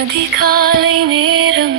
அதிகாலை நேரம்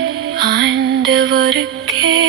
ஆண்டவருக்கே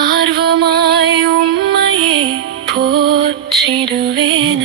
ஆர்வமாய் உம்மையே போற்றிடுவேன.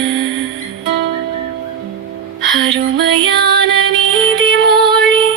அருமையான நீதிமொழி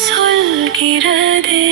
சொல்கிறதே,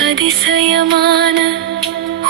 அதிசயமான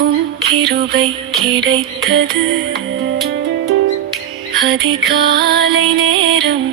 உம் கிருபை கிடைத்தது. அதிகாலை நேரம்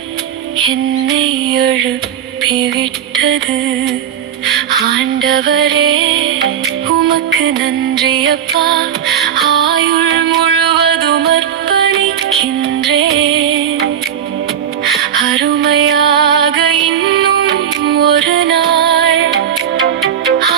என்னை எழுப்பிவிட்டது. ஆண்டவரே உமக்கு நன்றி அப்பா, ஆயுள் முழுவதும் அர்ப்பணிக்கின்றேன். அருமையாக இன்னும் ஒரு நாள்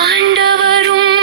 ஆண்டவரும்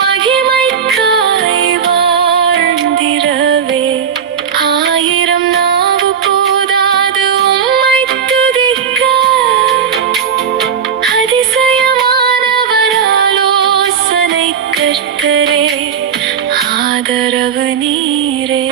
மகிமைக்காய் வாழ்ந்திடவே. ஆயிரம் நாவு போதாது உம்மை துதிக்க. அதிசயமானவர் ஆலோசனை கர்த்தரே, ஆதரவு நீரே.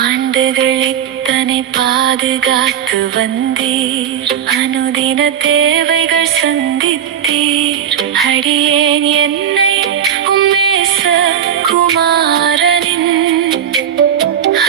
ஆண்டுகள் இத்தனை பாதுகாத்து வந்தீர், அனுதின தேவைகள் சந்தித்தீர். அடியேன் என்னை உம்மேச குமாரனின்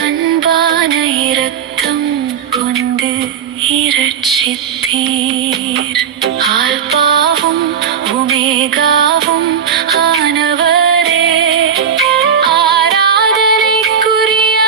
அன்பான இரத்தம் கொண்டு இரட்சித்தீர். ஆல்பாவும் ஒமேகாவும் ஆனவரே, ஆராதனைக்குரிய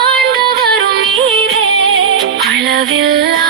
ஆண்டவரும் நீரே. அளவில்லா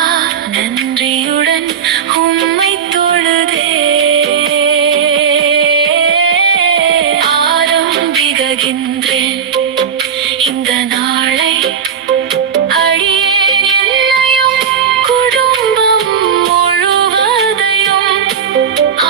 நன்றியுடன் உம்மை தொழுதே ஆரம்பிக்கின்றேன் இந்த நாளை. அடியேன் என்னையும் குடும்பம் முழுவதையும்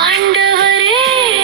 ஆண்டவரே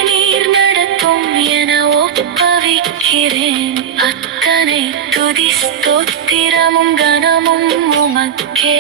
நீர் நடத்தும் என ஒப்பவிக்கிறேன். அத்தனை துதி ஸ்தோத்திரமும் கனமும் உமக்கே.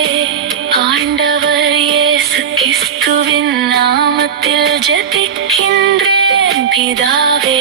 ஆண்டவர் இயேசு கிறிஸ்துவின் நாமத்தில் ஜெபிக்கின்றேன் பிதாவே.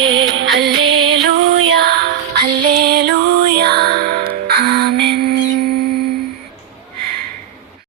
அல்லேலூயா.